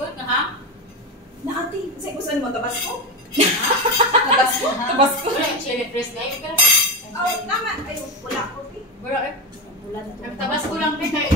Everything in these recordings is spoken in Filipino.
good na ha? Naati, kasi gusto mo Tabasco? Tabasco? Tabasco? Wala, chili press na yun. Oh, naman. Ay, wala ko. Wala eh. Tabasco lang din eh.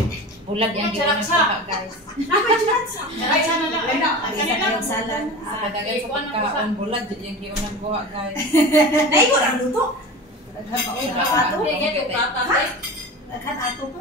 Bulag yan, di ko nagpaka, guys. Nakachiratsa. Charatsa na lang. Kanina yung salad. Sa kadagan sa pagkaon, bulag, yung giunang buha, guys. Naigo lang luto. Nagkakato. Nagkakato pa.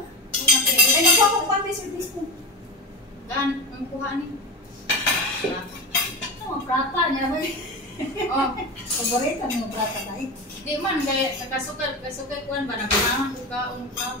Ay, nagkuha ko pa, service mo. Gaan, ang kuha ni. Ano, prata niya ba? Oh, Paborito mo prata na eh. di man, kaya kasukar kuhan ba? Nagkuhangan ko ka,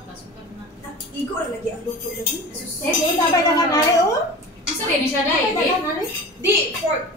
kasukar na. Igo lagi ang luto lagi. Hindi, tapay na nga nari, oh. Ang sabi ni siya dahil, eh. Di, pork.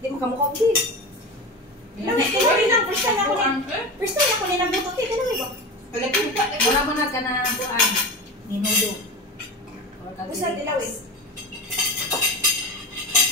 Di mo kamukha ko, di. First time ako ni nagluto, di, ganun ba? Wala mo na ka na buwan. Ninudo. Gusto dilaw eh.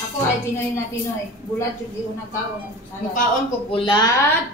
Ako ay Pinoy na Pinoy. Bulat yung giunang kaon. Mukaon ko bulad.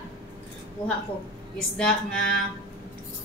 Kuha ko isda nga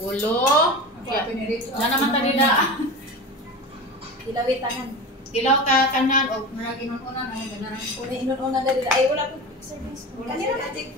ulo. Ako pinirito. Na naman tadi na. Dilawitanan. Ilaw ka kanan o Inunan ang ganahan. Una inunan na din. Ay, wala po service. Kanina na, Jake.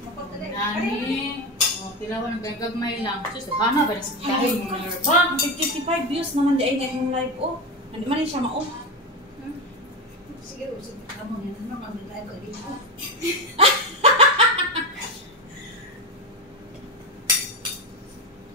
nani. O tilawan ng gagagmay lang. Sus, hana ba na sa kahit mo na ba? 55 views naman di ay na yung live. Oh, hindi man siya mao. Sige, sige. Kamu yan. Ano kami tayo ka dito?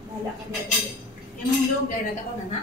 Bahala ka niya tayo. Anong loob kaya nagkakaon na na?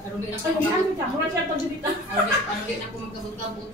Aruli na ko. Ay, kumakain ka. Mura siya pagdilita. Aruli na ko magkabot-kabot.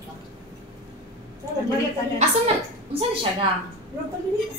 Asa na? Unsa na siya gang? Mura pagdilita.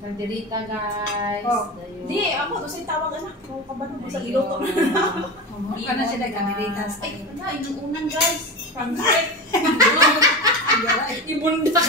Nagdirita, guys. Oh. Dayo. Di, ako. Kasi tawag anak. Kung kabano mo sa giluto. Ka na siya nagkamiritas. Ay, wala. Inuunan, guys. Pangkait. Ibunda.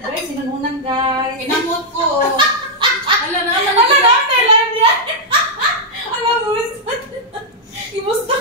Guys, sinununan, guys. Pinamot ko. Ala na. Live yan. Alam mo, ibusta.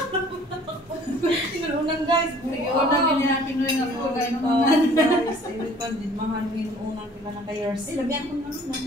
Sinununan, guys. Inunan din niya Pinoy nga po. Inunan, guys. Ayun pa, din mahal mo inunan pila na kayers. Ay, labihan ko naman.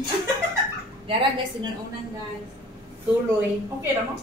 Gara, guys, sinununan, guys. Tuloy. Okay na mo?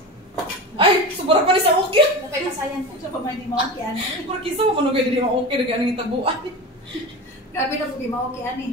Ay, sobra pa rin sa okay. Okay, kasayan po siya pa may di maokian. Porque sa mo kayo hindi ma-okay na ganing tabuan. Grabe na po di maokian eh.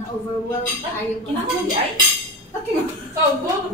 Na-overwhelm tayo. Kinahanglan di ay? Kaubo.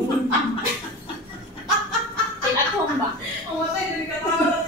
Tinatong ba? Ang matay, hindi ka tawa.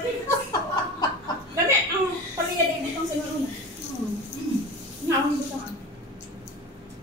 Dami, ang paliya din itong sinuruna. Ngayon mo siya.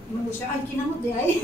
Ano siya? Ay, kinamot di ay.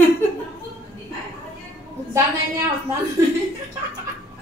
Danay niya, Osman.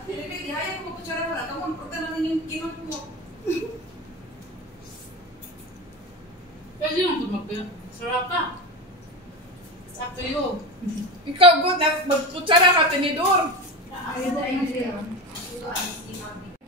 Hindi, di ayaw ko kutsara wala. Tawang pagka namin yung kinot mo. Pwede yung kumagpil. Sarap ka. It's up to you. Ikaw, good na magkutsara ka, tinidor. Ayun siya.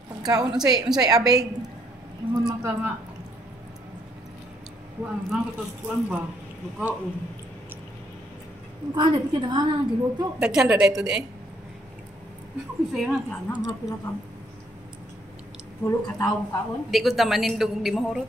Pagkaon, unsay abig. Naman maka nga. Kuan ba? Lukaon. Mukha na, pikir dah na, diluto. Daghan ra dito di ay. Bisa nga, kana, mapila ka. Pulo ka taong kaon. Di ko taman nindog di mahurot.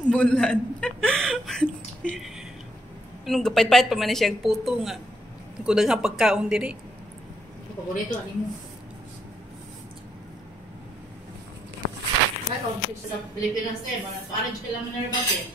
Bulan. Anong gapait-pait pa man siya puto nga. Kung daghang pagkaon diri. Paborito ani mo. Ay, kung sa Pilipinas eh, mga orange ka lang na rebate.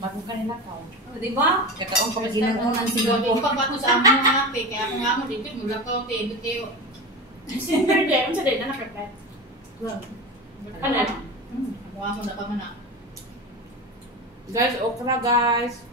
Bago ka nila ka. Di ba? Kataon pa ginunan Siguro siguro. ko pa to sa amo nga ate, kaya ako nga mo dito mula ko te dito. Simple day, unsa day na nakapet. Ano? Mo amo na pa man na. Guys, okra, guys.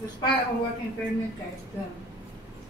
Tapos para akong working permit kahit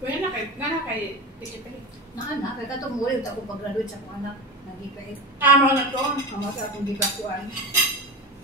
Kuya na kay tikit-tikit. na, kaya katong ulit ako pag-graduate sa akong anak. Nag-ipait. Amo na to. Ang sa akong gibakuan.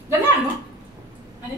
Dalahan mo? Ano?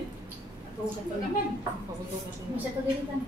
Ako sa to lang. Naman. Pabuto ka sa. Masa to dito kan.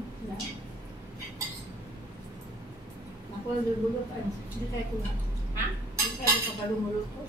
Ako ang lululot. Hindi tayo ko lang. Ha? Hindi tayo kapalumulot ko.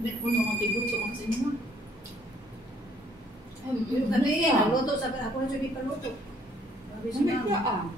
Nek ko no matigot sa mga inyo. Ano yun? Naluto sa ako na siya di paluto. Sabi sa mama.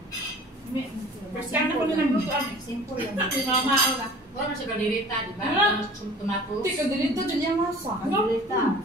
First time ako na nagluto ani. Simple yan. Mama wala. Wala na siya galirita, di ba? Wala. Tomatoes. Tika dito dyan yung masa. Kalilita.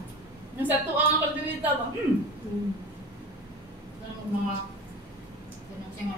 Yung sa tuwa ang pagdilita ba? Mga ganyan siya nga.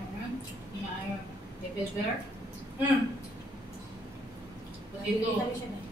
Mga pepper. Dito.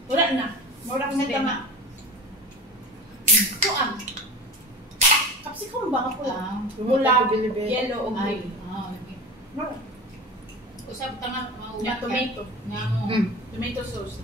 Wala na. Mura ko na tama. Kuan. Capsicum ba ka pula? Pula, yellow o Ay, green. okay. Mura. Usap tanga, Nga tomato. Nga mo. Tomato sauce.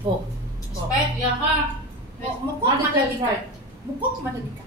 Po. Spet, ya ka. Mukok madali ka. Mukok madali ka.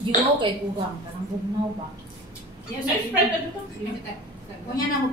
Yuno kay Kugang, kanang bugnaw ba? Yes, may spread na dito. Kung yan ang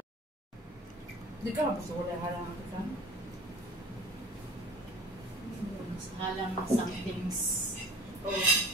Di ka mapasula halang ka. Halang something's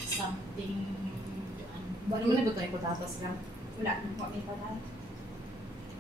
something Ano mo na ba tayo patatas ka? Wala. Mukha may patay.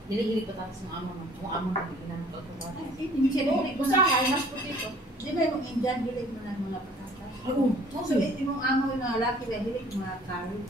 Dili-dili patatas ng amo mo. Kung amo mo, ilan ka patatas. hindi siya dili mo na. Usahay, mas potato. Di ba yung Indian dili mo na mga patatas? Oo. So, hindi mong amo yung mga laki ba dili mga carrot.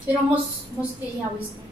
Pero mostly yawis na.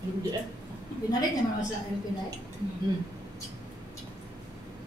Hindi eh. Pinalit naman sa Pinay.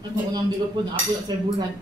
Ang unang bilo po na ako sa bulan.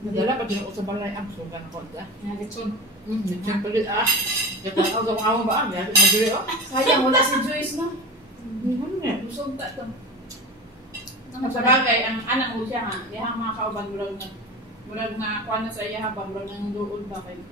Nadala pa din ako sa balay ang sugan ako da. Nalitson. Lechon pa din Kaya ako sa amo ba? Kaya magdiri oh. Sayang, wala si Joyce, no? Ano eh? Busog ta to. Sa bagay, ang anak mo siya nga, iyahang mga kauban, murag na kuha na sa iyahang ba, murag nang doon ba kayo.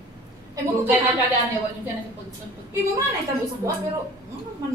Ay, mo kaya na siya daan, ewan yung siya na sa pagsunod. Imo man ay tabo sa buwan, pero Ano man?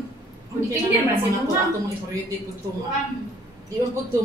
Hindi tingin man si mga Mama. to mga isorite ko to. kuhaan. Di man po to.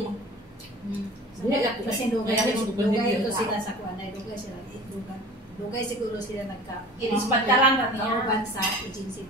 Kasi dugay Kaya ako dugay ito sila sa kuan ay dugay sila dugay. Dugay siguro sila nagka Inispantaran na niya. kauban sa agency.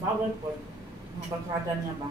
Bawal po. Mga barkada niya ba?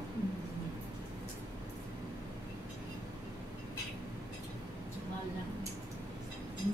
Halang.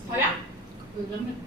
Kaya? Gamit.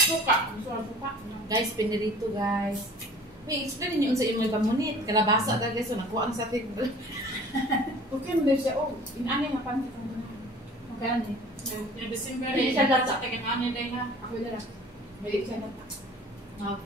Suka. Gusto ang suka. Guys, pinirito guys. Wait, explain niyo sa imo kamunit. Kalabasa ta guys, so nakuha ang sa ating. Okay mo din siya. Oh, inani nga pansit ang ganahan. Okay, ani. Yung December, Hindi siya data. Tagang ano din ha. Ako na lang. May siya na ta.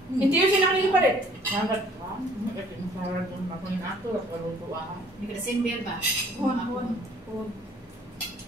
Hindi. Hindi yun siya nakalilipalit. Sangat ba? Kasi masarap yung makunin ato at kaluto ah. Yung December ba? Huwag.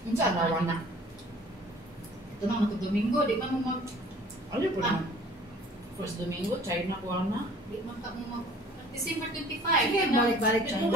Ang saan nawa na? Ito na ito Domingo, di ba mo mag... Ano po na? First Domingo, China ko na. Di man ka mo mag... December 25. Sige, balik-balik China.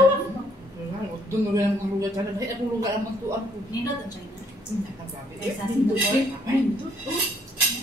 Doon mo rin ang lugar China. Dahil ang lugar ang magtuan ko. Nindot ang China. Nakasabi. Ay, sa Singapore.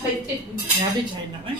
Grabe China eh.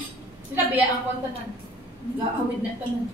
Sila biya ang kontanan. Gawid na tanan.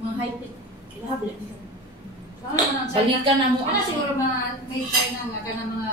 Mga high-tech. Lahat din. Ano man ang China? Balikan na mo. Ano siguro mga may China nga kana mga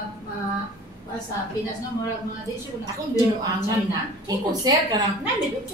sa Pinas no mga disyo na Akong binuangan na. Iko sir karang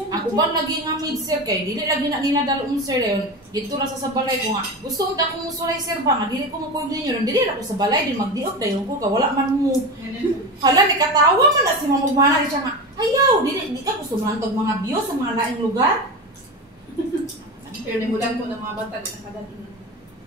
ako ba lagi nga mid sir kay dili lagi na nila dalong sir leon. Dito ra sa balay ko nga. Gusto unta ko mo sulay sir ba nga dili ko mo pwede niyo. Dili ra ko sa balay din magdiok dayon ko ka wala man mo. Hala ni katawa man na si mamugmana siya nga. Ayaw dili di ka gusto man tog mga view sa mga laing lugar. Pero nimulan ko ng mga bata na nakadating.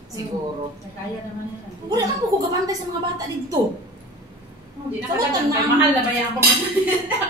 Siguro. kaya naman yan. Wala man ko gabantay sa mga bata dito. Hindi Sa nakadating. watan na. Mahal na ba yan ako man?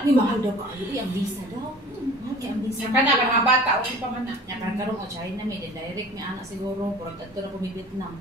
Ni mahal daw ka ang visa daw. Mahal kay ang visa. Kana ka mga bata, o pa man na. Nya karon o China may direct may anak siguro purag kadto na ko mi Vietnam.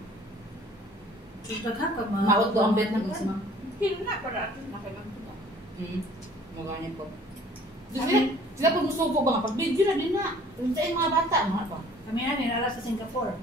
Pagkakap Maot do ang Vietnam is ma. Hindi na, para atin nakilang ko. Mo ganyan po. Sila po gusto ko ba nga pag video na din na. Sa mga bata mga pa. Kami na nilala sa Singapore.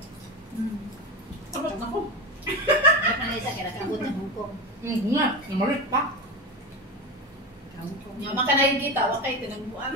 Tapos na ko. At na isa kaya nakabot ng Hong Kong. Nga, namalit pa. Hong Kong. Yung makanayin kita, wakay tinagbuan.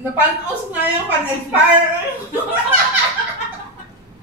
Napanaos na yung pan-expire.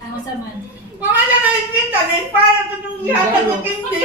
Ano sa man? Mga na nakikita, na-expire ito yung yata ng hindi.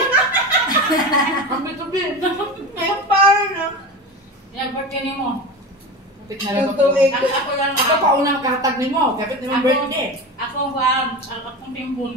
Ang bitubi. Na-expire na. Pinag-birthday ni mo. Kapit na lang Yung ako. tuig. Ako lang. Ako pa unang kahatag ni mo. Kapit na yung birthday. Ako akong timpon.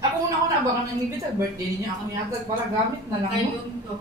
Ako una-una ba ka nangibit sa birthday niya. Ako nihatag para gamit na lang mo. Ayun to.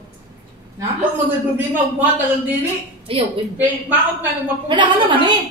Na? Kung mag-problema, buhat ang dili. Ayaw, eh. Kaya maot man ang mapupus. Kailangan naman eh.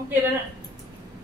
Okay na na.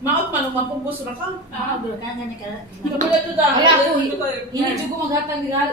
Maot man ang mapupus ra ka. Ano ka gani ka? Kabila to da. Kaya ako, hindi ko maghatag ni Gal.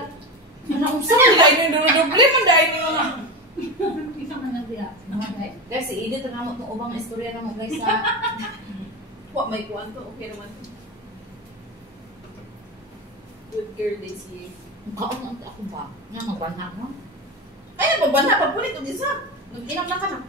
Ano kung saan nila yung dulo-doble man dahil nyo nga. Isa man lang diya. Okay. Guys, si Edith ang namot ng ubang istorya na mo guys sa... Wa may kuwan to. Okay naman. Good girl, Daisy. Kaon ang ako ba? Nga magbanha mo? Ay, nagbabana. Pagpunit ko isa. Nag-inam lang ka na.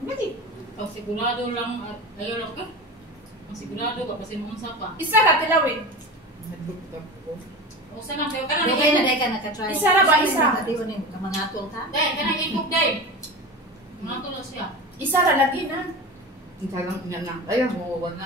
Hindi. Pag sigurado lang at ayaw lang ka. Ang sigurado ka kasi mo unsa pa. Isa ra, tilawin. Nagbukta ko. O sana kayo ka Dahil na. na ka nakatry. Isa ra ba, isa? Nakatiwan yung kamangatol ka. Dai, kana ikog dai. Mga tulo siya. Isa ra, lagi na. Ang talang niya na. Ayaw mo, wala.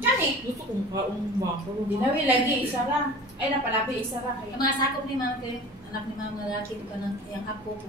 Diyan eh. Gusto kong kaong ba? Dinawi lagi, isa ra. Ay, napalabi, isa ra. Ang mga sakop ni ma'am kay anak ni ma'am nga laki ko ng yung apo ko.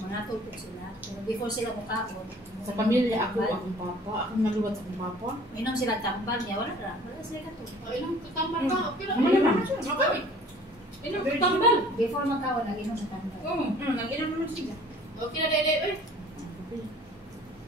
Mangatol po sila. Pero before sila mukapon. Sa pamilya ako, akong papa. Akong naluwat sa akong papa. Minom sila tambal niya. Wala ra. Wala sila kato. O ilang katambal ka. Okay lang. Ano naman? Okay. Ilang katambal. Before makawan, naginom sa tambal. Nag-inam naman siya. Okay na dai dai.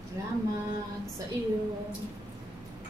Salamat sa iyo.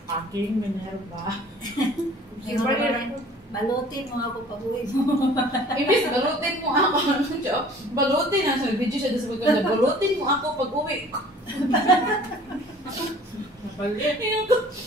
Aking Minerva. Balutin mo ako pag-uwi mo. Ibig balutin mo ako. Balutin na sa video siya sa pagkanda. Balutin mo ako pag-uwi ko.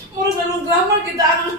Murag lalong grammar kita ang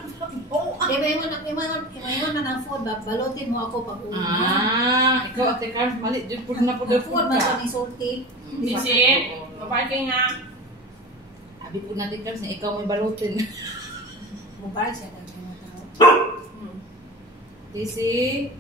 Imayon na ng food, balutin mo ako pag-uwi mo. Ikaw ate Carl, mali. Diyan po na po na po Food man sa nisulti. Bisi, babae nga. Abi po natin Carl, na ikaw may balutin. Mubay siya ng mga tao. Daisy.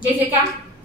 Jessica.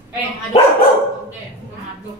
Eh, Eh, adok. Dai, adok.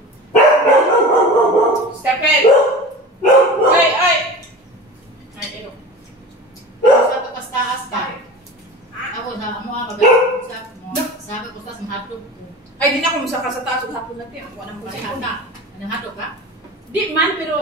Stephen. Ay, ay. Ay, ero. Sa ka taas ka. Ako na amo ang sa ka taas mahadlok ko. Ay, di na ako masaka sa taas. Hapon natin. Ako anong Kasi kasi una, anong hadlok ka? Di man, pero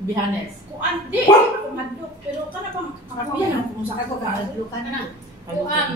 Bihanes. kuan, di ako madlok. Pero kana pa makakuyan ako sa Ako kaadlukan na. Kuan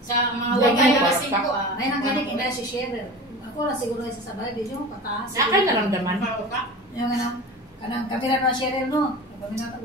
sa mga Wala wagay ka, na kasing ko ah. Ay, hanggang kina si Cheryl. Ako lang siguro isa sa bahay, di siya pataas. Nakay naramdaman. Ano ka? Yung ano, kanang kamera na Cheryl, no? Kami na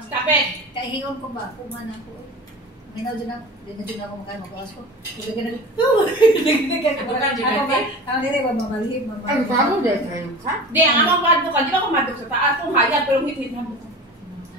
Stephen. Kahiyon ko ba? Kuman ako. Minaw dyan ako. Di na dyan ako magkakas ko. Kaya ganun. Bukan juga, Ako ba? Ti? Ang dili ba mamalihim? Ay, paano dahil kayo ka? Di, ang amang madlok ka. Di ba ako madlok sa taas? Kung hayag, pero hit-hit na buka.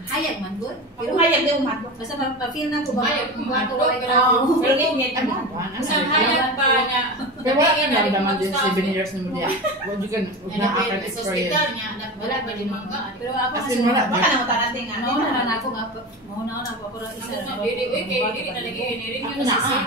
Hayag man, good. Ako hayag, di ako madlok. Basta ma-feel na ko ba? Hayag, Kung madlok, ako ay pero- tao. Pero hit-hit na buka. Sa hayag pa nga. Pero wala ka naramdaman din sa 7 years na mo niya. Huwag ka na akan Sa experience. hospital niya, wala pa di mangga. Pero ako As kasi in, wala. Baka na matarating nga. Mauna na ako nga. Mauna na ako. Ako lang isa. Ako na dili oy kay dili na lagi iniring Ako yun na, sa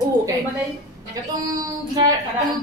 Oo, okay. Balay. Itong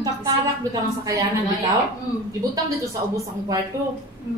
taktarak bitaw sa kayanan bitaw. Ibutang dito sa ubos ang kwarto.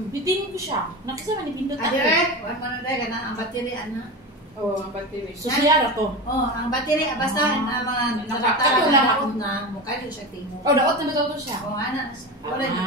Bitingin ko siya. Nakisama ni Pindot ako. Adire, wag man na ka na ang battery ana. Oo, ang battery. So siya na to. Oh, ang battery basta ang mga Nakatatlo lang ako. na mukha din siya tingo. Oh, daot na bitaw to siya. Oh, ana. Wala na.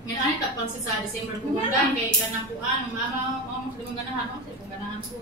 Ngayon ay tapang sa December pumunta kay kanang kuan mama limang ganahan mo sa ganahan ko.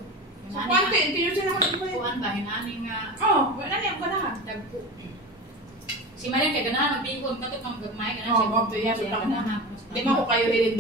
Sa kwante, hindi siya nakalimutan. Kuan ba hinani nga Oo, wala na yung ganahan. dagko. Si Maria kay ganahan magpingon kato kang gagmay ganahan Oo, siya. oo, kaya Siya sa ganahan. Di man ko kayo rin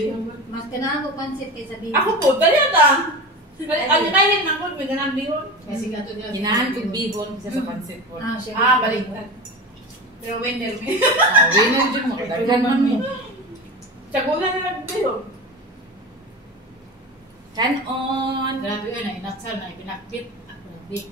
Mas ganahan ko pansit kaysa bibi. Ako po, dali ata. Ano tayo na ko, may ganahan bihon. Kasi gato dia. Ginahan ko bihon kasi sa pansit po. Ah, siya. Baliktad. Pero winner me. Winner dyan mo. Daghan man mo. Sagulan na nagbihon. Turn on. Grabe ay na inatsal na ipinakbit. Ako na big.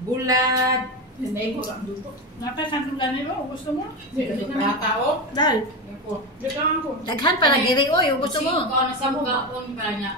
Bulad. Hindi ko lang dito. Nakasandulan nila, gusto mo? Kasi na tao. Dal. Ako. Dito lang ako. Daghan pa na giri oy, gusto mo. Ko na sa bukaon pa niya.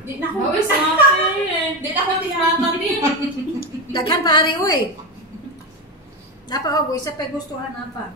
Di na ako. Bawi sa ate. Di na ako tihatan din. Daghan pa ari oy. Napa og isa pa gustuhan napa.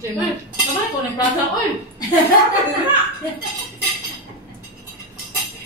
Uy, kamay ko ng plata, oy.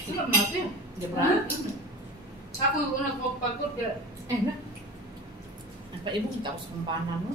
Sunod natin. Jabran. Ako yung unang pagpagod. Eh, na. Ang paibong tapos kung paano mo.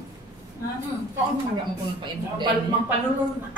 Ano? Kaon mo ang kung paibong. Magpanulong na.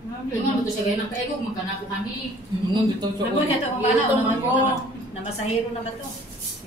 Yung nga ito siya gaya ng kaigog, magkanakuhani. Nung dito siya. Nagul ka to ang bala o naman ko. Namasahero na ba to?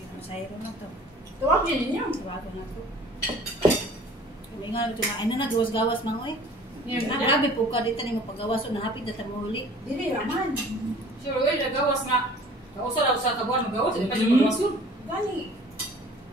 Namasahero na to. Tuwag yun niya. Tuwago na to. Kami nga ito na, ano na, gawas-gawas mang oy. Grabe po ka dito ni mo paggawas o nahapit na tamo uli. Dili raman. Sure, oy, nagawas nga. Kausa daw sa kabuan, magawas. Ito kasi magawas yun. Gani.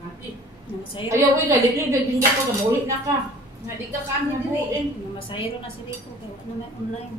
Mati. Namasahero. Ayaw, uy, galit yun. Galit ko. Mauli na ka. Nga di ka kami Ano buuin. dire? Masahero na si Rico kaya wala na may online.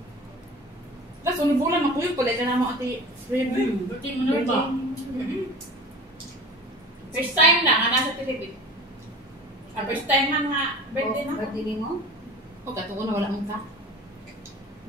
Tapos unibulan ako yung pala ka na mo ati. Birthday mo na ba? First time na nga nasa Pilipin. First time man nga birthday na. Birthday mo? O katuko na wala mong ka.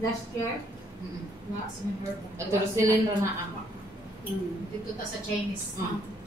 Last year? Wala, sinunod. At silin ra na ama. Dito ta sa Chinese.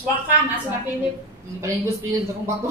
Waka nasa Pilip. Palinggo spirit akong bato.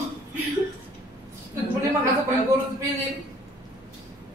Nagpuli mga sa palinggo sa spirit.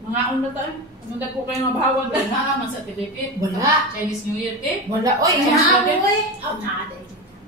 Mga una tayo. Ano na po kayo mabahawan Wala tayo? naman sa Philippines. Wala. Chinese New Year, eh. Wala oy. Ay, Kaya naamo eh. Oh, nada.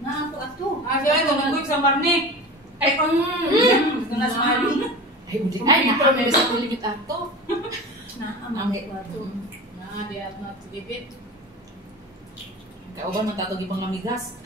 Naamo ato. Siya ito nagbuik sa Marni. Ay, ito na sa Marni. Ay, udi. Ay, nakamay sa Philippines ato. Naamo eh ato. Nada at na Philippines. Kauban man tatog ibang amigas.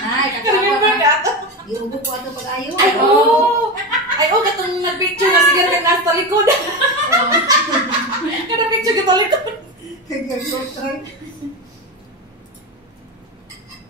Ay, Remember kakapa. ka ato? Iubo ko ato pag-ayo. Ay, oo. Ay, oh, katong nag-picture na sige ka nasa likod. Kada picture ka sa likod.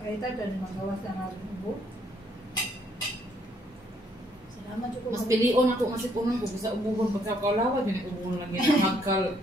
Ay, ito na magawas na nga ubo. Salamat ko. Mas pilion ako kasi punon ko sa ubugon pagkakalawa din ubugon lang yan hagkal.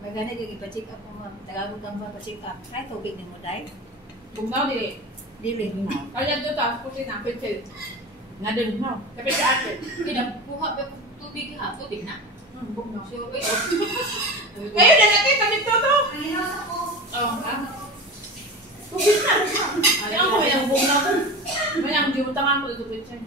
May ganit yung ipa-check up mo. Tagagod kang pa-check up. Ay, tubig ni mo, day. Bugnaw dili. Dili. Kaya doon taas po siya pitil. Nga din no. Kapit sa atin. Kinabuha ba tubig ha? Tubig na. Bugnaw. Sure, wait. Kayo na natin kami toto. Oh, ha? Tubig na. Ayaw ko yung bugnaw. May ang di mo tangan ko dito siya.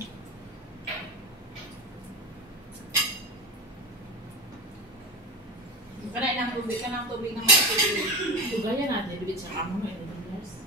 Kanay ng tubig ka ng tubig ng mga tubig. Tugaya natin bibit sa amo mo in years.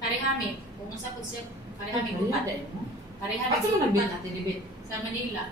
Karihami. Kung nasa po siya, Ay, karihami. ada mo. Karihami. At mo nagbit natin bibit. Sa Manila.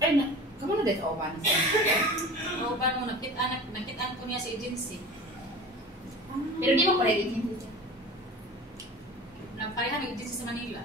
Ay na, kamo na dito kauban sa. O ba mo, nakitaan ko niya sa agency. Pero di mo pala itin. Nagparihami agency sa Manila.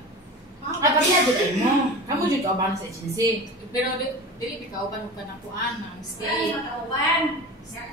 Ay, pati na dito mo. Kamo dito kauban sa agency. Pero dili kauban ko na kuan ang stay. Kauban.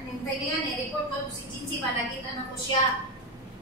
Nintay niya, ni-report ko si Jinsi ba, nakita na ko siya.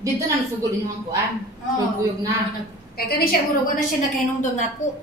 Dito na nasugod inyong kuan. Oo. Kuyog na. Kaya kani siya, muro ko na siya nakainomdom na ako.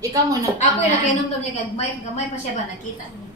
Ikaw mo na. Ako yung nakainomdom niya, gamay pa siya ba, nakita niya.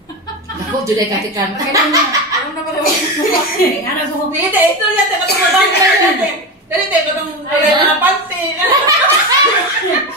Nako, juday katikan. Ano na ba daw? Ano ko? Hindi, ito yan. Teka itong mabangka natin. Dali, teka itong mga panty.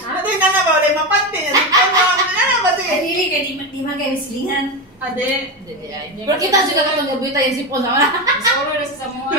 Ito yung nga ba? Wala mga panty. Ano ba ito? Ay, dili, kaya di man kayo mislingan. Ade. Pero kita juga katong gabuita yung sipon sama. Solo rin sa Samoa.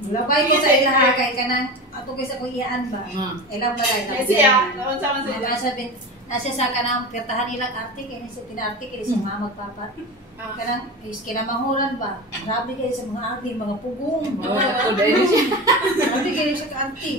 Labay ko sa ilaha, kaya ka nang, ato kayo sa kuyaan ba? Ilang ba tayo? Yes, siya. Tawon sa mga Nasa sa kanang pirtahan nilang arte, kaya sa pinarte, kaya sa mga magpapa. Kanang, is kinamahuran ba? Grabe kayo sa mga arte, mga pugong. Oh, dahil siya. Grabe kayo sa arte.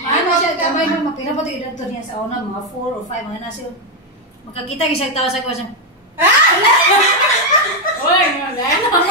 Ano siya, kamay mo, mapila pa ito yung niya sa una, mga 4 or 5, mga nasa yun. Makakita kayo siya tawa sa kwa siya. Uy, mga gano'n.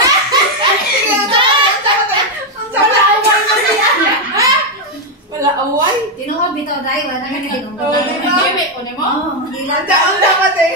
Wala away. Tinuod bitaw dahil, wala na kayo. Bebe, kunin mo? Oo, ilang Ang dapat eh.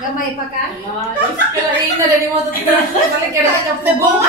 gamay pa ka. Kaya ina na ni mo to balik ka na pugong.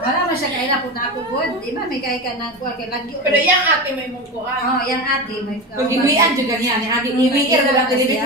Wala man siya kaila kung nakapugod. Di ba, may kaya ka na kuha kay lagyo. Pero yung ate may mungkuan. Oo, yung ate. May Pag iwian juga niya ni agi iwian na lang dili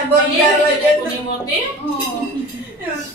Kunin mo, te. Oo.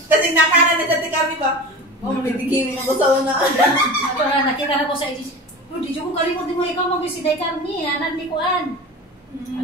Kasi nakana na dati kami ba? Oh, may tigiwi na ko sa una. Ato na, nakita na ko sa edis. Oh, di ko kalimot mo ikaw mag-isiday kami. Anak ni Kuan.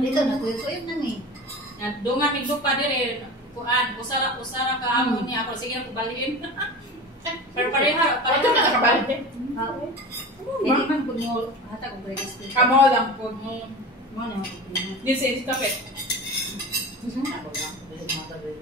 Dito na, kuya-kuya nang eh. Dungan ni pa dire. Kuan, usara ka amo niya ako. Sige na ko balhin. Pero pareha, Ito na nakabalik eh. Hindi man kung mo, hata kung pwede speak. Kamo lang po. Mo na ako. This is kapit.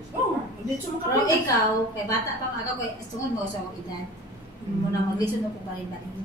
Oh, hindi siya Pero makapit. ikaw, kay bata pa ako, kay sunod mo sa edad. Muna mag-listen mo kung balin-balin.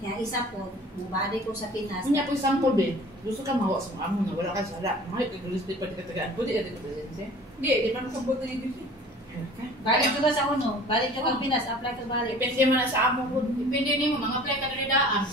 Kaya isa po, bumali ko sa Pinas. Kunya po sample be. Gusto ka mawa sa amo na wala ka sala. May kagulis di pa tagaan. Pwede ito presensya. Hindi, di man kabuti dito. Balik juga sa uno. Balik juga sa Pinas. Apply ka balik. Depende man na sa amo ko. Depende nimo mga apply ka diri daan.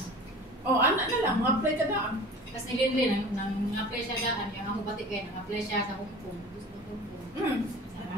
Oh, anak na lang, mag-apply ka daan. Kasi nilin nang apply siya daan, yung amo pati kay nang apply siya sa Hong Kong. Gusto ko Hong Kong.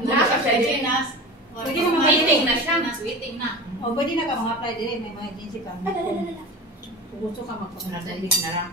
Nasa siya din. Pwede naman waiting na siya. Waiting na. O, pwede na ka mga apply dire. May mga agency pa. Kung gusto ka Nasa magpapalala. ilik na lang.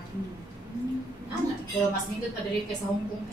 Ano? Pero mas nindot pa diri kay sa Hong Kong.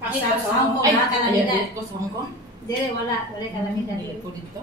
Sa Hong Kong, Ay, wala kalamidad. ko sa Hong Kong. Dili, wala kalamidad. Dili ko dito.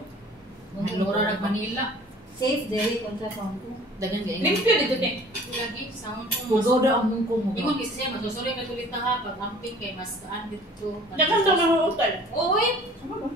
Mura nag Manila. Safe dili kontra sa Hong Kong. Dagan kay. Limpyo dito din. Lagi sa Hong Kong. Pugaw daw ang Hong Kong. Ingon kasi siya masusuloy ka tulit ha pag amping kay mas kaan dito. Dagan sa mga hotel. Oy, Ano ba?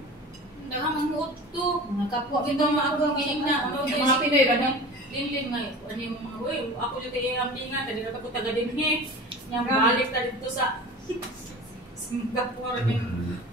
daghang mamuot to. Mga kapwa Ito mga ako kinig na ano Mga Pinoy ba na? Linlin nga ano yung mga uy, ako dito yung ampingan dali ra ko taga dinhi. Yang balik ta dito sa Singapore din.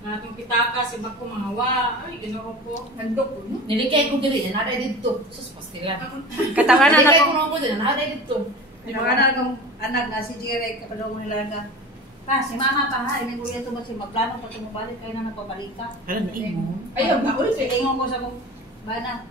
Natong pitaka si bako mga wa. Ay ginoo ko. Nandok ko. No? Nilikay ko diri na naday dito. Sus pastila. Katawanan Nilikay ako. ko diri na naday dito. Katawanan akong anak na si Jerry kapadaw mo nila nga. Pa, si mama pa ha, ini kuya to si magplano pa tumubalik kay na nagpabalik ka. Alam mo. Ayaw na ulit. Sige, ingon ko sa kong bana.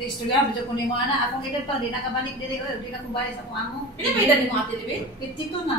Sa istorya, medyo ko ni mo ana, akong edad pa, di nakabalik diri, oy, di na ko balik sa akong amo. Pili ba edad ni mo ate Libby? 52 na.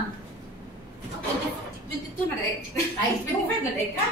22 na dai. Ay, 25 na dai ka.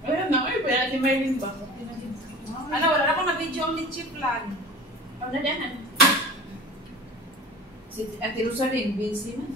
Ayaw na. Ay, pwede si Maylin ba? Ano wala ako na video ni chip lang. Ano na yan? Si Ate Rosalyn, busy man.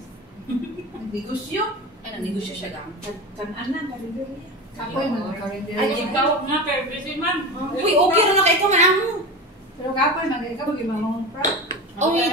Negosyo. Ano, negosyo siya gang. Kanan, kalibiri. Kapoy man karinderya. Ay ikaw nga kay busy man. Uy, okay na kay ko man. Pero kapoy man ka bagi mamong pra. Uy,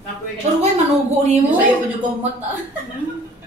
Kapoy ka. pero why manugo ni mo? Sa'yo ko yung mata.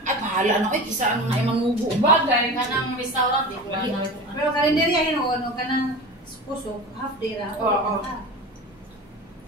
Ay, bahala na kay kisa ang ay manugo ba? Bagay kanang restaurant di ko na. Pero karinderya yun ano kanang puso half day ra. Oo.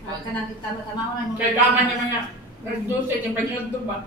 Kanang tama-tama ko na. Kaya kama naman nga. Nag-dose, yung pag-yunod ba?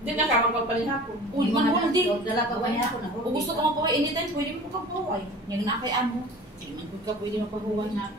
Hindi na kama pagpalihapon. Uy, man di. Dala pa ba niya ako na. Kung gusto ko mapahuway anytime, pwede mo kapahuway. Yung na kay amo. Hindi man ka pwede mapahuway na.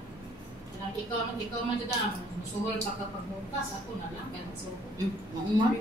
Ikaw man dito suhol pa kapag bukas ako na lang kaya magsuko. Maumar.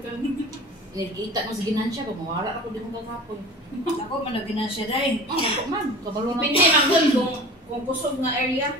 Nakikita mo sa ginansya ko, mawala ako din mo kakapon. Ako man naginan siya dai. Ako man, kabalo na. Hindi man doon kung kusog na area.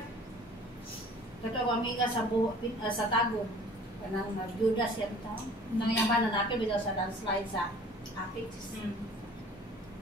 Kato kami ka sa Tago. Kanang nagduda siya tao. Nang yaman na natin bitaw sa landslide sa Apex.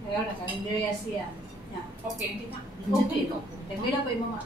Ngayon na karinderya siya. Yeah. Okay, kita. Okay. Nagwila pa yung mga.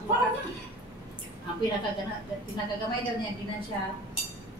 Ang pinakagamay daw niya, ginan siya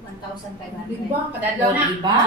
1,500. Diba? Padadlaw na. Diba?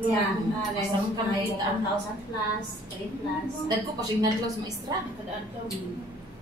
Yeah. Masarap ka makita. 1,000 plus, 3 plus. Dagko pa siya naglaw sa maestra. Kadaan daw.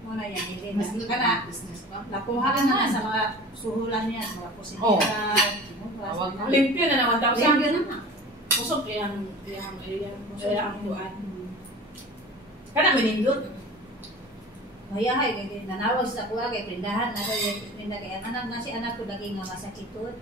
Muna yan, hindi Mas na. nito Kana, business pa. nakuha ka na sa mga suhulan niya, sa mga kusinira. Tawag ka. Limpyo na naman daw sa Limpyo na na. kusog kaya ang area. Kaya ang tuan. Kana manindot. Mayahay, kaya nanawag sa kuha, kaya prindahan na kaya prinda kaya anak na si anak ko lagi nga masakiton.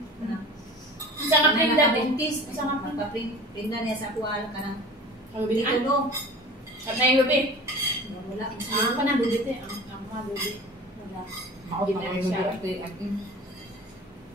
Isa nga prinda din. Buntis, isa nga prinda niya sa kuha, kanang Bili ko. tulong. At na yung gabi. Wala. Ang pa na bubit eh. Ang mga bubit. Wala. Ako pa kayo mag-arte.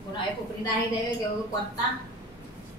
Kung na ay po prindahin dahil kaya huwag kwarta.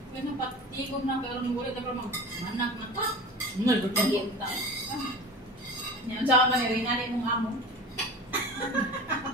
Kaya na patigog na pero nung ulit na mag manak na ta. Nagkakita. Yan sa man ni Rina mong amo.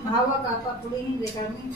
Mahawa ka pa, pulihin di kami.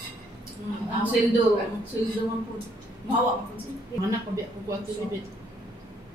Ang sildo. Ang sildo man po. Mawa mo po siya. Anak ko biya ko kuha to bibit.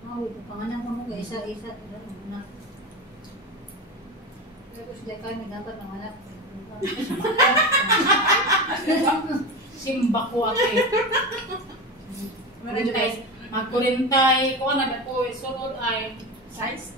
Mahawa po, panganan mo mo, isa-isa. Anak. Pero sila kami, dapat ng anak. Simba ko ako eh. Magkurintay ko na ako sulod ay Size?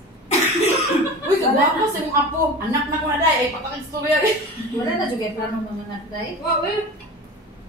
Uy, kagwapa sa mong apo. Anak na ko na dahil. Ay, papakistorya rin. Wala na juga plano mga anak dahil. wow eh.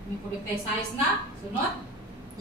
May kurintay size na. Sunod.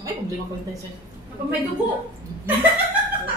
May problema ko yung tayo sa'yo. Kapag may dugo.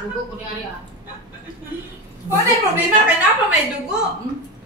Dugo ko ni Ari ah. Kung ano yung problema, kaya na pa may dugo.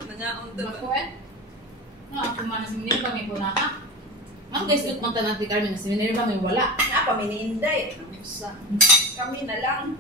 Nangaon Ako eh. Ako man si Minerva may kunaka. Ang guys, ito mang tanang tikar may seminary ba may wala. Na pa, may niinday. Kami na lang.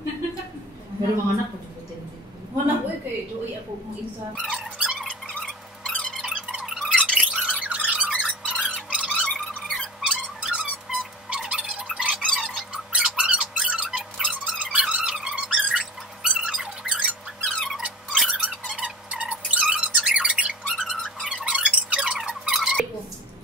Pero mga anak ko, chukutin. Wala ko eh, kayo ito ay ako mong isa.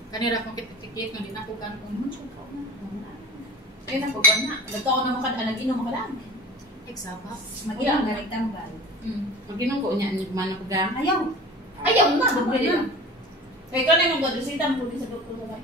Kanira kong kitikit nga di na ko kan Ayun ako ba na? Nagtaon na makadaan, nag-inom ka lang. Eksapa. Mag-ilang galing tambal. Pagkinong ko niya, mana ko ga. Ayaw. Ayaw na, Ayaw bumili na. lang. Kaya ikaw na yung mag-adresita mo sa doktor sa bay.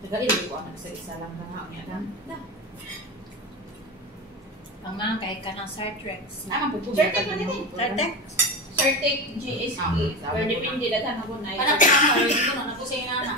Tagalin ko ang isa-isa lang na niya kan. Ang mga kay ka ng Sartrex. Naman po. Certek man din. Sartrex? Certek GSP. Pero depende datan ako na. Anak ko na, already ko na, nakusay na na.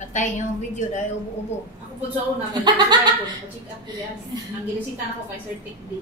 Patay yung video dahil ubo-ubo. Ako po sa una, kaya nag-check up ko yan. Ang ginisita na ko kay Certek D.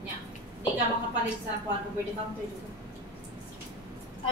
Nya. Di ka makapalit sa kwan over the counter dito.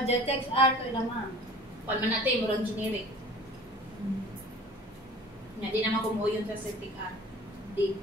Jetex R to naman. Kwan man natin, murang generic. Nya, di naman kumuha yun sa Certek R. D.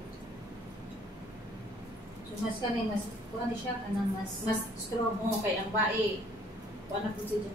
So mas kani mas kuan siya kanang mas strong. Oo, kay ang bae. Kwan na po siya.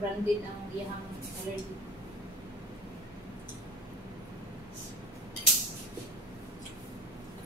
Branded ang iyang allergy.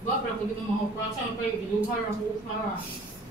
Ba, pero kung di mo mahuprasan, kayo, iluhar ako para.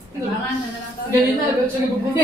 Kailangan na lang tayo. Ganun na, ganun siya nagpupunta.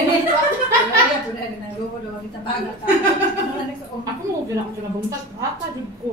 Kaya po na ginagawa daw kita baga ta. Ako mo gina ko siya nabuntag. Rata, jud ko.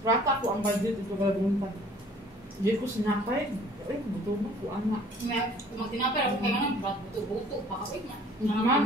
Rata ko ang budget ito ka nabuntag. Hindi ko sinapay. Ay, buto mo ko anak. Kung magtinapay ako kaya nga, buto-buto, pakawin niya. Naman,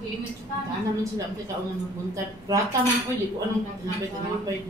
Limit siya ka. Daan naman sila ang kaunang magbuntag. Rata man ko, hindi ko anong tinapay.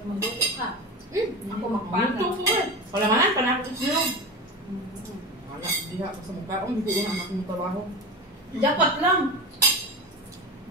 Magbuto ka. Ako magpana. Buto ko eh. Wala man, panakot siya. Wala, diha ka sa mukha. Hindi ko anak mo trabaho. Dapat lang.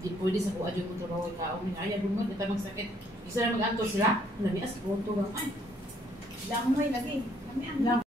Di pwede sa kuha dyan mo trabaho ikaw. Ay, bungod, ito magsakit. Isa na mag-anto sila. Labi as, pronto ba? Ay, Damay lagi. Kami ang